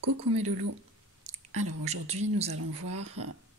Coucou mes loulous. Alors aujourd'hui nous allons voir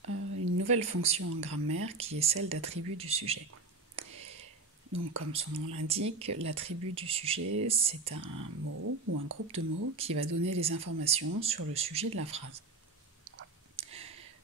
une nouvelle fonction en grammaire qui est celle d'attribut du sujet. Donc comme son nom l'indique, l'attribut du sujet c'est un mot ou un groupe de mots qui va donner des informations sur le sujet de la phrase.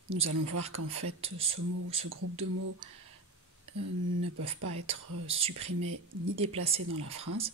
Nous allons voir qu'en fait ce mot ou ce groupe de mots ne peuvent pas être supprimés ni déplacés dans la phrase.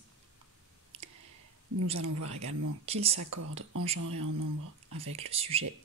Nous allons voir également qu'ils s'accordent en genre et en nombre avec le sujet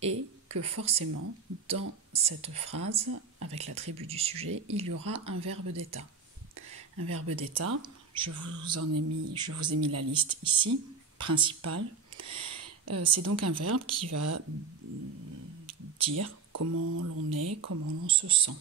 et que forcément, dans cette phrase, avec l'attribut du sujet, il y aura un verbe d'état. Un verbe d'état, je vous ai mis la liste ici, principale. C'est donc un verbe qui va dire comment l'on est, comment l'on se sent.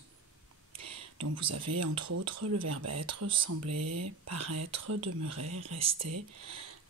Donc vous avez entre autres le verbe être, sembler, paraître, demeurer, rester,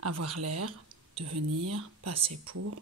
avoir l'air, devenir, passer pour.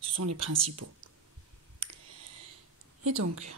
Ce sont les principaux. Et donc,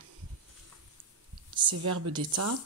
ces verbes d'état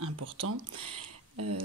importants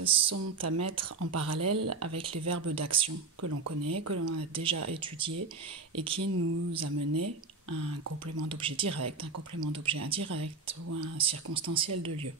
sont à mettre en parallèle avec les verbes d'action que l'on connaît, que l'on a déjà étudiés et qui nous a mené à un complément d'objet direct, un complément d'objet indirect ou un circonstanciel de lieu.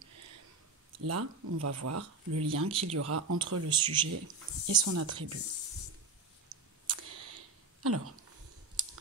Là, on va voir le lien qu'il y aura entre le sujet et son attribut. Alors,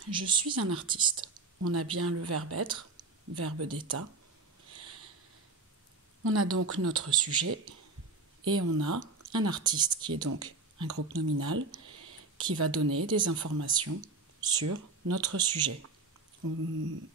je suis un artiste. On a bien le verbe être, verbe d'état. On a donc notre sujet et on a un artiste qui est donc un groupe nominal qui va donner des informations sur notre sujet.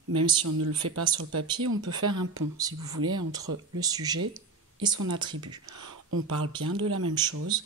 Même si on ne le fait pas sur le papier, on peut faire un pont, si vous voulez, entre le sujet et son attribut. On parle bien de la même chose.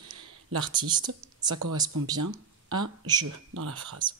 L'artiste, ça correspond bien à « je » dans la phrase.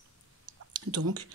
Donc,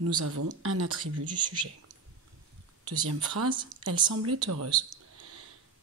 nous avons un attribut du sujet. Deuxième phrase, elle semblait heureuse.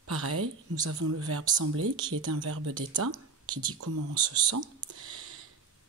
Pareil, nous avons le verbe sembler qui est un verbe d'état, qui dit comment on se sent.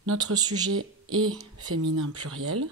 Notre sujet est féminin pluriel.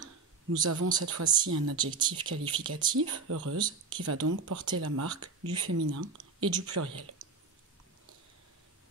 Nous avons cette fois-ci un adjectif qualificatif, heureuse, qui va donc porter la marque du féminin et du pluriel.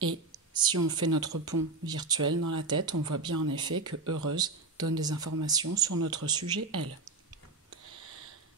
Et si on fait notre pont virtuel dans la tête, on voit bien en effet que heureuse donne des informations sur notre sujet, elle.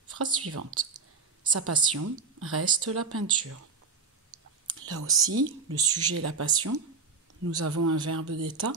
Phrase suivante. Sa passion reste la peinture. Là aussi, le sujet est la passion. Nous avons un verbe d'état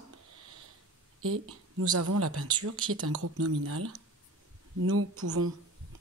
et nous avons la peinture qui est un groupe nominal. Nous pouvons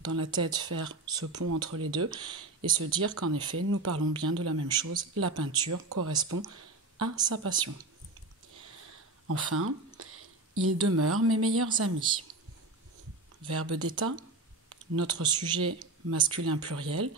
dans la tête faire ce pont entre les deux et se dire qu'en effet, nous parlons bien de la même chose. La peinture correspond à sa passion. Enfin, ils demeurent mes meilleurs amis. Verbe d'état, notre sujet masculin pluriel.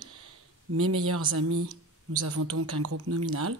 Mes meilleurs amis, nous avons donc un groupe nominal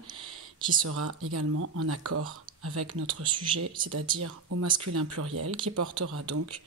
qui sera également en accord avec notre sujet, c'est-à-dire au masculin pluriel, qui portera donc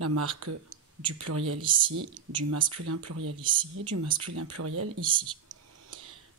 la marque du pluriel ici, du masculin pluriel ici et du masculin pluriel ici.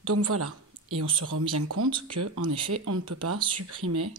Donc voilà, et on se rend bien compte qu'en effet, on ne peut pas supprimer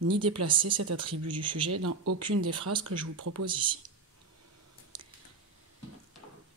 ni déplacer cet attribut du sujet dans aucune des phrases que je vous propose ici.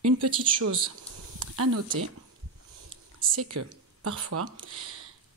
Une petite chose à noter, c'est que parfois,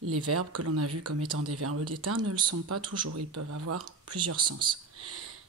les verbes que l'on a vus comme étant des verbes d'état ne le sont pas toujours, ils peuvent avoir plusieurs sens.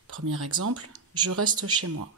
Premier exemple, je reste chez moi.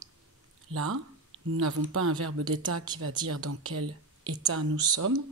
Là, nous n'avons pas un verbe d'état qui va dire dans quel état nous sommes,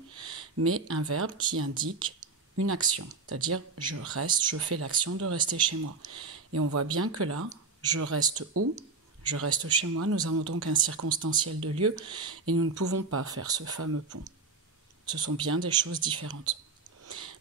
mais un verbe qui indique une action, c'est-à-dire je reste, je fais l'action de rester chez moi. Et on voit bien que là, je reste où ? Je reste chez moi, nous avons donc un circonstanciel de lieu et nous ne pouvons pas faire ce fameux pont. Ce sont bien des choses différentes.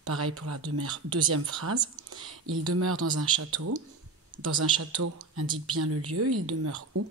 Pareil pour la deuxième phrase, il demeure dans un château. Dans un château indique bien le lieu, il demeure où ?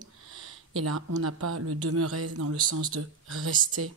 Et là, on n'a pas le demeurer dans le sens de rester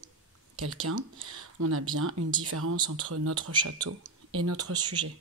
quelqu'un. On a bien une différence entre notre château et notre sujet.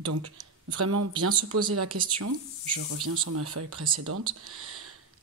Donc, vraiment bien se poser la question, je reviens sur ma feuille précédente,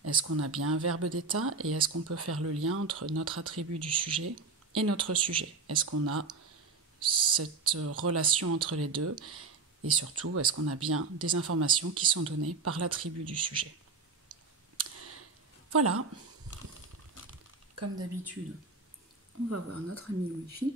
est-ce qu'on a bien un verbe d'état et est-ce qu'on peut faire le lien entre notre attribut du sujet et notre sujet ? Est-ce qu'on a cette relation entre les deux et surtout, est-ce qu'on a bien des informations qui sont données par l'attribut du sujet ? Voilà, comme d'habitude, on va voir notre ami Wi-Fi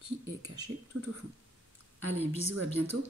qui est caché tout au fond. Allez, bisous, à bientôt.